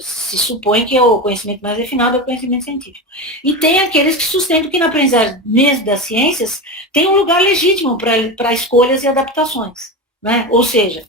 se supõe que o conhecimento mais refinado é o conhecimento científico. E tem aqueles que sustentam que na aprendizagem mesmo das ciências tem um lugar legítimo para escolhas e adaptações. Né? Ou seja,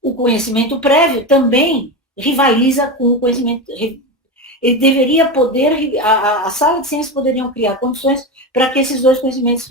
o conhecimento prévio também rivaliza com o conhecimento. Ele deveria poder, a sala de ciências poderiam criar condições para que esses dois conhecimentos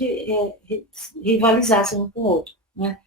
rivalizassem um com o outro. Né?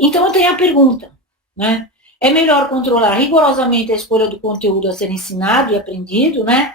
Então, eu tenho a pergunta, né? É melhor controlar rigorosamente a escolha do conteúdo a ser ensinado e aprendido, né?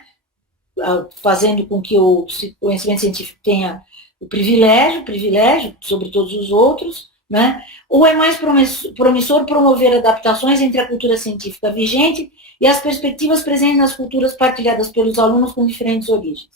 Fazendo com que o conhecimento científico tenha o privilégio sobre todos os outros, né? Ou é mais promissor promover adaptações entre a cultura científica vigente e as perspectivas presentes nas culturas partilhadas pelos alunos com diferentes origens?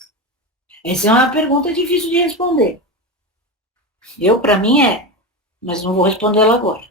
Essa é uma pergunta difícil de responder. Para mim, mas não vou responder ela agora.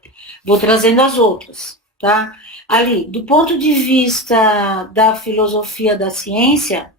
Vou trazendo as outras, tá? Ali, do ponto de vista da filosofia da ciência,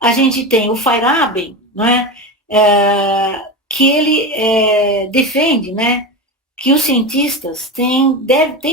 a gente tem o Feyerabend, não é? Que ele defende, né, que os cientistas têm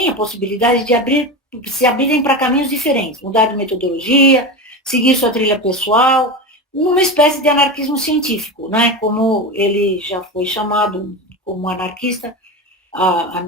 a possibilidade de se abrirem para caminhos diferentes, mudar de metodologia, seguir sua trilha pessoal, numa espécie de anarquismo científico, né, como ele já foi chamado como anarquista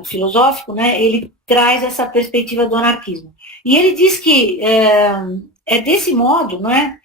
filosófico, né, ele traz essa perspectiva do anarquismo. E ele diz que desse modo, né,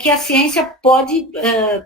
que a ciência pode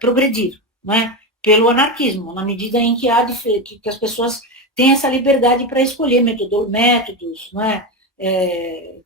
progredir, né, pelo anarquismo, na medida em que as pessoas têm essa liberdade para escolher métodos, né,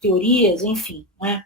teorias, enfim. Né.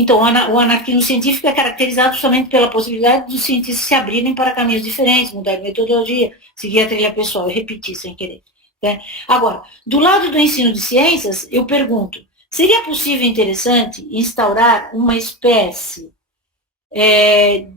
Então, o anarquismo científico é caracterizado justamente pela possibilidade dos cientistas se abrirem para caminhos diferentes, mudar de metodologia, seguir a trilha pessoal, eu repeti sem querer. Né? Agora, do lado do ensino de ciências, eu pergunto, seria possível e interessante instaurar uma espécie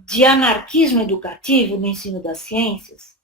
de anarquismo educativo no ensino das ciências,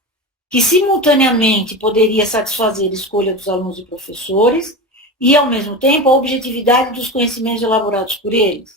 que simultaneamente poderia satisfazer a escolha dos alunos e professores e, ao mesmo tempo, a objetividade dos conhecimentos elaborados por eles?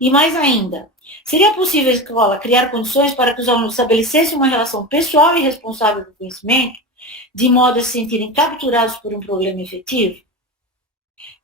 E mais ainda, seria possível a escola criar condições para que os alunos estabelecessem uma relação pessoal e responsável com o conhecimento, de modo a se sentirem capturados por um problema efetivo?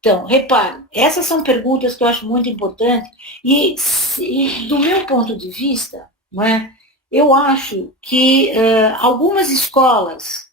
Então, repare, essas são perguntas que eu acho muito importantes e do meu ponto de vista, não é, eu acho que algumas escolas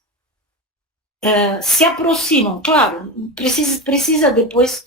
se aproximam, claro, precisa depois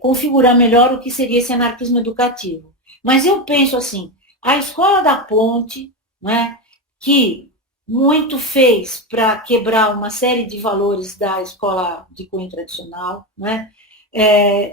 configurar melhor o que seria esse anarquismo educativo. Mas eu penso assim, a escola da Ponte, né, que muito fez para quebrar uma série de valores da escola de cunho tradicional, né,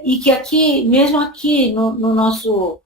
e que aqui, mesmo aqui no nosso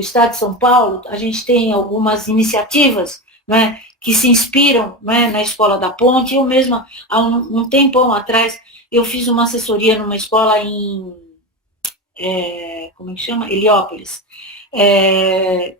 estado de São Paulo, a gente tem algumas iniciativas, né, que se inspiram, né, na Escola da Ponte. Eu mesma, há um tempão atrás, eu fiz uma assessoria numa escola em, como é que chama? Heliópolis,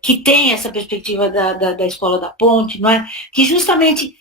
que tem essa perspectiva da Escola da Ponte, não é? Que justamente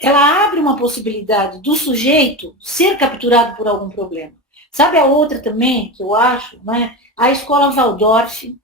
ela abre uma possibilidade do sujeito ser capturado por algum problema. Sabe a outra também, que eu acho, né? A Escola Waldorf,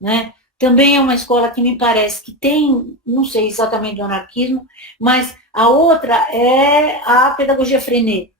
né? Também é uma escola que me parece que tem, não sei exatamente do anarquismo, mas a outra é a pedagogia Freinet.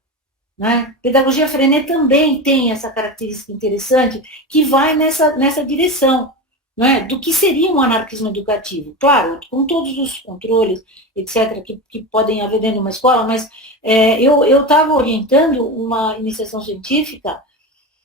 Né? Pedagogia Freinet também tem essa característica interessante que vai nessa direção, né? Do que seria um anarquismo educativo. Claro, com todos os controles, etc., que podem haver dentro de uma escola, mas eu estava orientando uma iniciação científica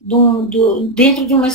dentro de uma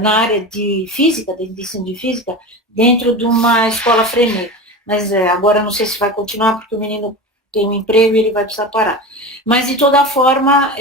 na área de física, de ensino de física, dentro de uma escola Freinet. Mas agora não sei se vai continuar, porque o menino tem um emprego e ele vai precisar parar. Mas, de toda forma,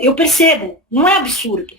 eu percebo, não é absurdo,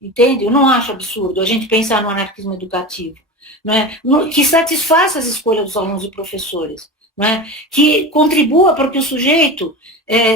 entende? Eu não acho absurdo a gente pensar no anarquismo educativo, não é? Que satisfaça as escolhas dos alunos e professores, não é? Que contribua para que o sujeito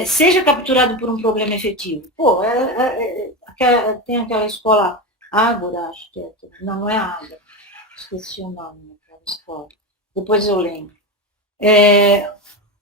seja capturado por um problema efetivo. Pô, tem aquela escola Ágora, acho que não é Ágora, esqueci o nome daquela escola, depois eu lembro.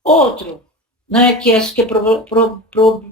Outro, né, que é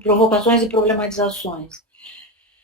provocações e problematizações.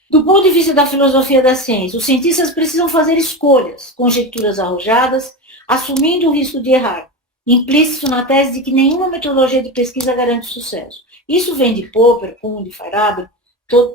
Do ponto de vista da filosofia da ciência, os cientistas precisam fazer escolhas, conjecturas arrojadas, assumindo o risco de errar. implícito na tese de que nenhuma metodologia de pesquisa garante sucesso. Isso vem de Popper, Kuhn, de Feyerabend,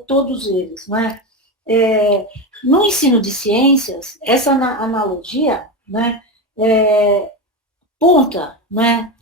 todos eles. Não é? No ensino de ciências, essa analogia, né, ponta, né,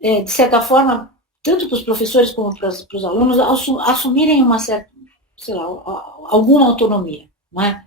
de certa forma, tanto para os professores como para os alunos, assumirem uma certa, sei lá, alguma autonomia. Né?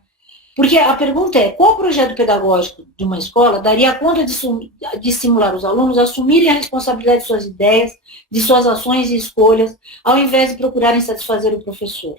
Porque a pergunta é, qual projeto pedagógico de uma escola daria conta de estimular os alunos a assumirem a responsabilidade de suas ideias, de suas ações e escolhas, ao invés de procurarem satisfazer o professor?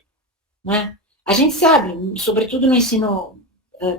Né? A gente sabe, sobretudo no ensino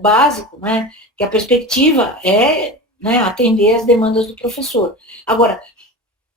básico, né, que a perspectiva é, né, atender às demandas do professor. Agora,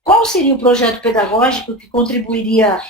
qual seria o projeto pedagógico que contribuiria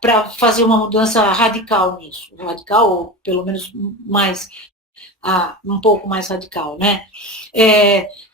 para fazer uma mudança radical nisso? Radical, ou pelo menos mais, um pouco mais radical, né?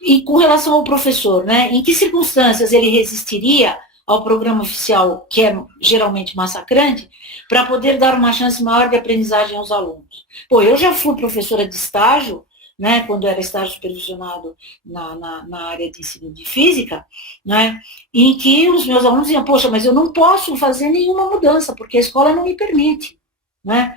E com relação ao professor, né, em que circunstâncias ele resistiria ao programa oficial, que é geralmente massacrante, para poder dar uma chance maior de aprendizagem aos alunos? Pô, eu já fui professora de estágio, né, quando era estágio supervisionado na área de ensino de física, né, em que os meus alunos diziam, poxa, mas eu não posso fazer nenhuma mudança, porque a escola não me permite. Né?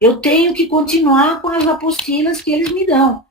Eu tenho que continuar com as apostilas que eles me dão.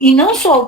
E não só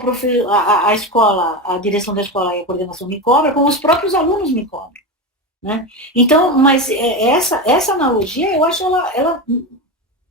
a escola, a direção da escola e a coordenação me cobra, como os próprios alunos me cobram. Né? Então, mas essa analogia, eu acho ela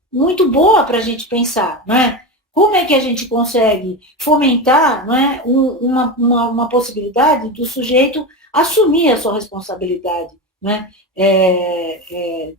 muito boa para a gente pensar, né? Como é que a gente consegue fomentar, né, uma possibilidade do sujeito assumir a sua responsabilidade, né,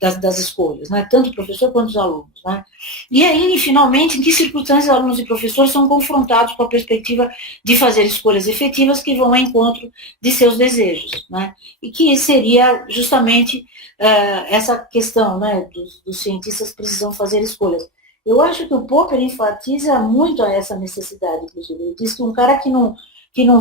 das escolhas, né, tanto o professor quanto os alunos. Né? E aí, finalmente, em que circunstâncias alunos e professores são confrontados com a perspectiva de fazer escolhas efetivas que vão ao encontro de seus desejos. Né? E que seria justamente essa questão, né, dos cientistas precisam fazer escolhas. Eu acho que o Popper enfatiza muito a essa necessidade, inclusive. Ele diz que um cara que não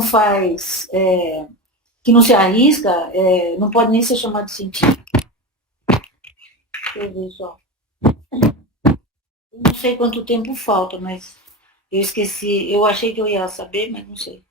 faz, que não se arrisca, não pode nem ser chamado de cientista. Deixa eu ver só. Eu não sei quanto tempo falta, mas eu esqueci. Eu achei que eu ia saber, mas não sei.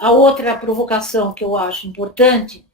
A outra provocação que eu acho importante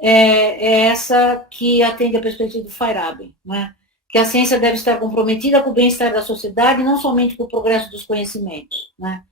é essa que atende a perspectiva do Feyerabend, né? Que a ciência deve estar comprometida com o bem-estar da sociedade, não somente com o progresso dos conhecimentos. Né?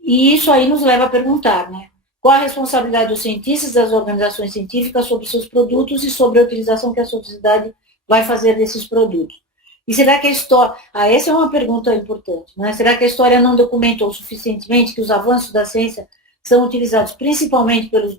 E isso aí nos leva a perguntar, né? Qual a responsabilidade dos cientistas, das organizações científicas sobre seus produtos e sobre a utilização que a sociedade vai fazer desses produtos? E será que a história... essa é uma pergunta importante. Né? Será que a história não documentou suficientemente que os avanços da ciência são utilizados principalmente pelos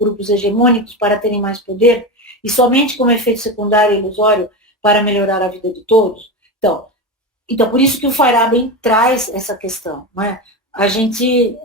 grupos hegemônicos para terem mais poder e somente como efeito secundário e ilusório para melhorar a vida de todos? Então por isso que o Feyerabend traz essa questão. Né? A gente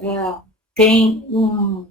tem um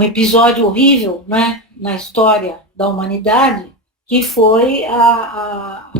episódio horrível, né, na história da humanidade, que foi a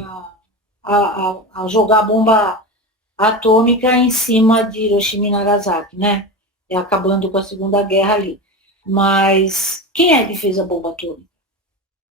jogar bomba atômica em cima de Hiroshima e Nagasaki, né? Acabando com a Segunda Guerra ali. Mas quem é que fez a bomba atômica?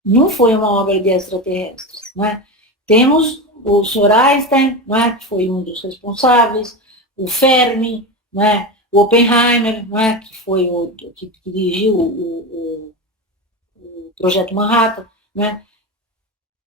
Não foi uma obra de extraterrestres, né? Temos o Sr. Einstein, né, que foi um dos responsáveis, o Fermi, né, o Oppenheimer, né, que foi que dirigiu o Projeto Manhattan, né?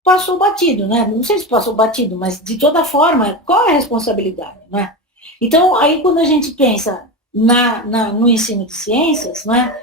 Passou batido, né? Não sei se passou batido, mas de toda forma, qual é a responsabilidade, né? Então, aí quando a gente pensa no ensino de ciências, né,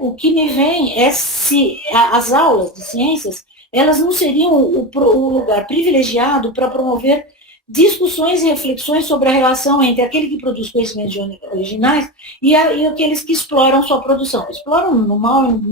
o que me vem é se as aulas de ciências, elas não seriam o lugar privilegiado para promover discussões e reflexões sobre a relação entre aquele que produz conhecimentos originais e aqueles que exploram sua produção. Exploram no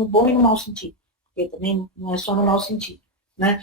bom e no mau sentido, porque também não é só no mau sentido. Né?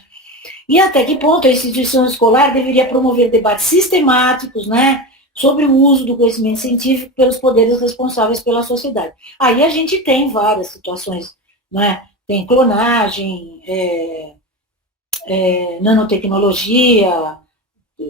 E até que ponto a instituição escolar deveria promover debates sistemáticos, né, sobre o uso do conhecimento científico pelos poderes responsáveis pela sociedade. Aí a gente tem várias situações, né? Tem clonagem, nanotecnologia,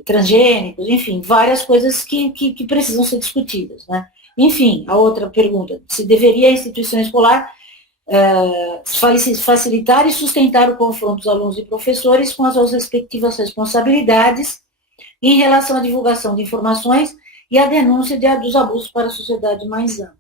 transgênicos, enfim, várias coisas que precisam ser discutidas. Né? Enfim, a outra pergunta, se deveria a instituição escolar facilitar e sustentar o confronto dos alunos e professores com as suas respectivas responsabilidades em relação à divulgação de informações e à denúncia dos abusos para a sociedade mais ampla.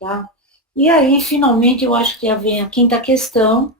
Tá? E aí, finalmente, eu acho que vem a quinta questão,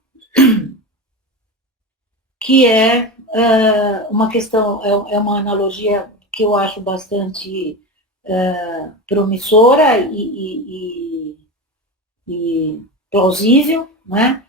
que é uma questão, é uma analogia que eu acho bastante promissora e plausível, né?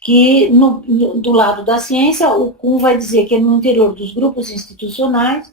Que do lado da ciência, o Kuhn vai dizer que é no interior dos grupos institucionais,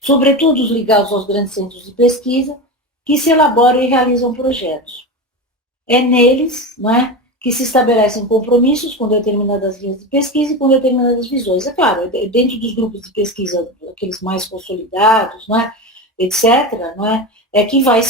sobretudo os ligados aos grandes centros de pesquisa, que se elaboram e realizam projetos. É neles, né, que se estabelecem compromissos com determinadas linhas de pesquisa e com determinadas visões. É claro, dentro dos grupos de pesquisa, aqueles mais consolidados, né, etc., né, é que vai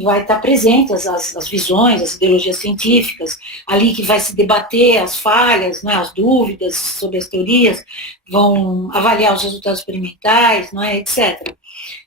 vai estar presente as visões, as ideologias científicas, ali que vai se debater as falhas, né, as dúvidas sobre as teorias, vão avaliar os resultados experimentais, né, etc.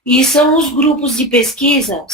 E são os grupos de pesquisa,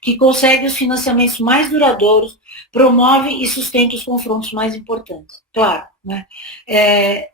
que conseguem os financiamentos mais duradouros, promovem e sustentam os confrontos mais importantes, claro. Né?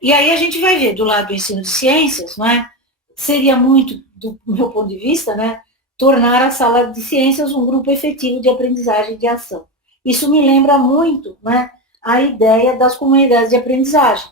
E aí a gente vai ver, do lado do ensino de ciências, né, seria muito, do meu ponto de vista, né, tornar a sala de ciências um grupo efetivo de aprendizagem e de ação. Isso me lembra muito, né, a ideia das comunidades de aprendizagem.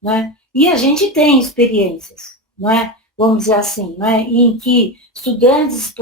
Né? E a gente tem experiências, não é? Vamos dizer assim, né, em que estudantes,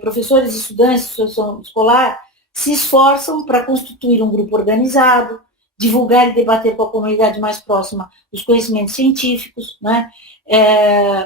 professores e estudantes de instituição escolar se esforçam para constituir um grupo organizado, divulgar e debater com a comunidade mais próxima os conhecimentos científicos. Né?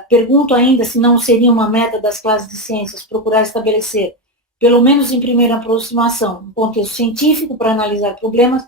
Pergunto ainda se não seria uma meta das classes de ciências procurar estabelecer, pelo menos em primeira aproximação, um contexto científico para analisar problemas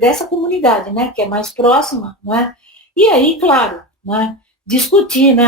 dessa comunidade, né, que é mais próxima. Né? E aí, claro, né, discutir, né,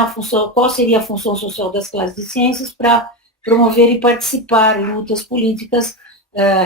qual seria a função social das classes de ciências para promover e participar em lutas políticas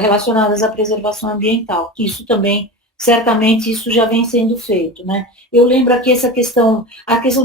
relacionadas à preservação ambiental, que isso também, certamente, isso já vem sendo feito. Né? Eu lembro aqui a questão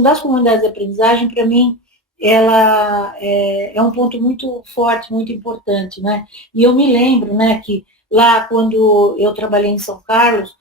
das comunidades de aprendizagem, para mim, ela é um ponto muito forte, muito importante. Né? E eu me lembro, né, que lá, quando eu trabalhei em São Carlos,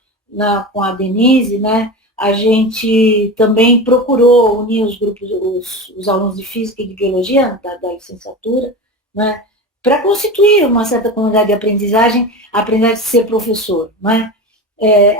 com a Denise, né, a gente também procurou unir os grupos, os alunos de Física e de Biologia, da licenciatura, né, para constituir uma certa comunidade de aprendizagem de ser professor. Né.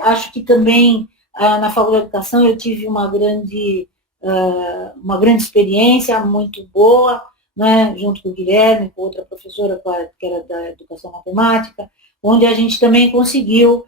Acho que também, na Faculdade de Educação, eu tive uma grande experiência, muito boa, né, junto com o Guilherme, com outra professora que era da Educação Matemática, onde a gente também conseguiu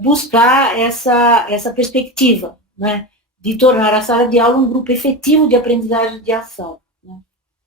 buscar essa perspectiva, né, de tornar a sala de aula um grupo efetivo de aprendizagem de ação. Né.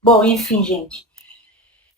Bom, enfim, gente,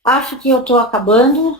acho que eu estou acabando,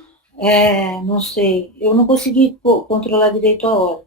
não sei, eu não consegui controlar direito a hora.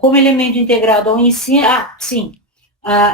Como elemento integrado ao ensino, sim.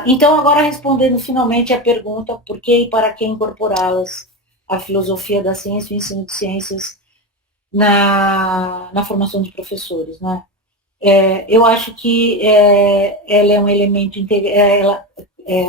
Então, agora respondendo finalmente a pergunta por que e para que incorporá-las, a filosofia da ciência e o ensino de ciências na formação de professores. Né? Eu acho que ela é um elemento integrado,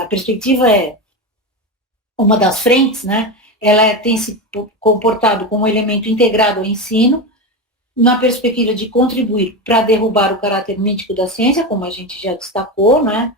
a perspectiva é uma das frentes, né? Ela tem se comportado como um elemento integrado ao ensino, na perspectiva de contribuir para derrubar o caráter mítico da ciência, como a gente já destacou, né?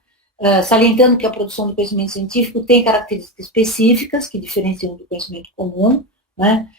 Salientando que a produção do conhecimento científico tem características específicas que diferenciam do conhecimento comum. Né?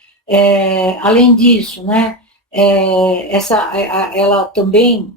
Além disso, né, ela também,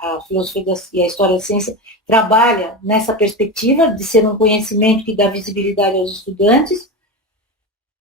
a filosofia e a história da ciência, trabalha nessa perspectiva de ser um conhecimento que dá visibilidade aos estudantes,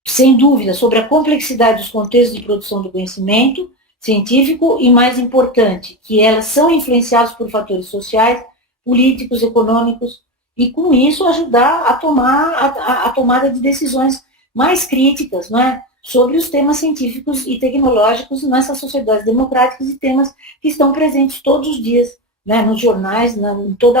sem dúvida, sobre a complexidade dos contextos de produção do conhecimento científico e, mais importante, que elas são influenciadas por fatores sociais, políticos, econômicos, e com isso ajudar a tomar a tomada de decisões mais críticas, né, sobre os temas científicos e tecnológicos nessas sociedades democráticas e temas que estão presentes todos os dias, né, nos jornais, em toda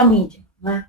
a mídia. Né.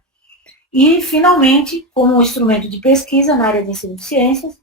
E, finalmente, como um instrumento de pesquisa na área de ensino de ciências,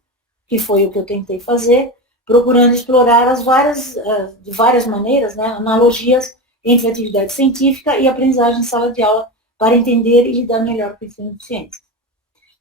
que foi o que eu tentei fazer, procurando explorar de várias maneiras, né, analogias entre atividade científica e aprendizagem em sala de aula para entender e lidar melhor com o ensino de ciências.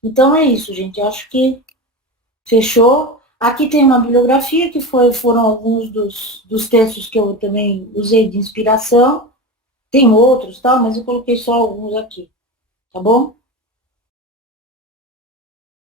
Então é isso, gente. Eu acho que fechou. Aqui tem uma bibliografia que foram alguns dos textos que eu também usei de inspiração. Tem outros, tal, mas eu coloquei só alguns aqui, tá bom?